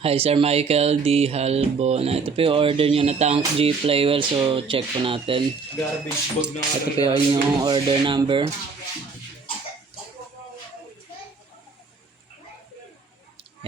Hi Sir Michael D. Halbona. Ito po yung order nyo na tank G Flywheel. So check po natin. Garbage bag na. Ito po yung order number.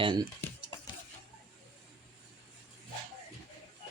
Yan.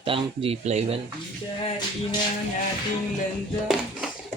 Tank G Flywheel. Dari ng ating landas.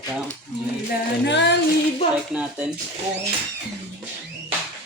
Tank G Wala Flywheel. nang iba. Check natin.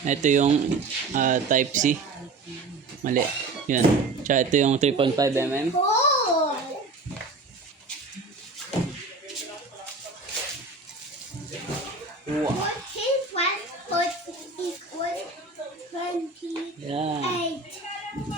Ito yung type C. Mali. Yan. Tsaka ito yung 3.5 mm. Wow. Yan.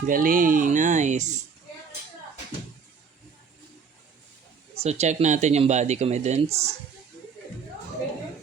Galing. Nice. So check natin yung body confidence.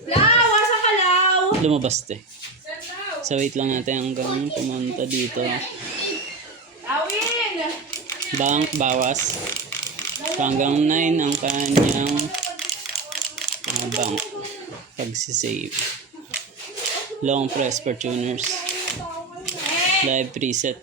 Wasak ka law! Lumabas to eh. So wait lang natin hanggang pumunta dito. Awin! Bank bawas. Hanggang 9 ang kanyang bank. Pagsisave. Long press for tuners. Live preset.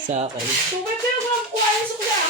Sa akin. Tubig kayo ba? Kuhain sa kuya.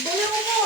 Bala mo mo.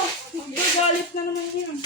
Magagalit na naman yun.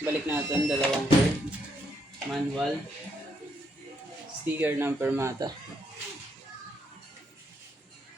Balik natin dalawang card. Manual. Sticker ng permata.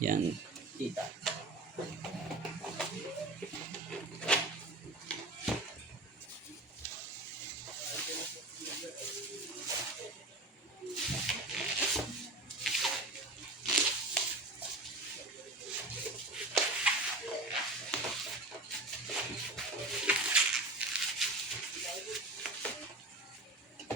Yan. Kita.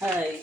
Hi.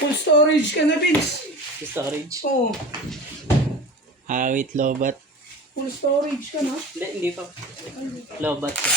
Full storage ka na, Vince. Storage. Oo. Hawit lobat. Full storage ka na. Hindi pa. Lobat ka.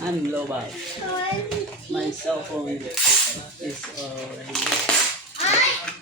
I'm lobat. My cell phone is already.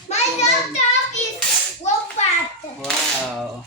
My laptop is robot. Wow.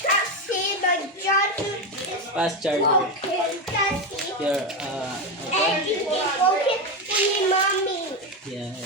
Kasi my charger is Fast charger. broken. Kasi Your okay. everything broken. Only mommy Yes.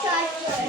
charger.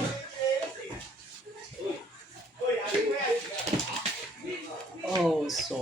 Oh, so.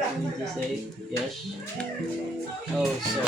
Did you say yes? Oh, so.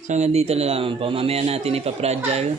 So hanggang dito na lamang po. Mamaya natin ipapragile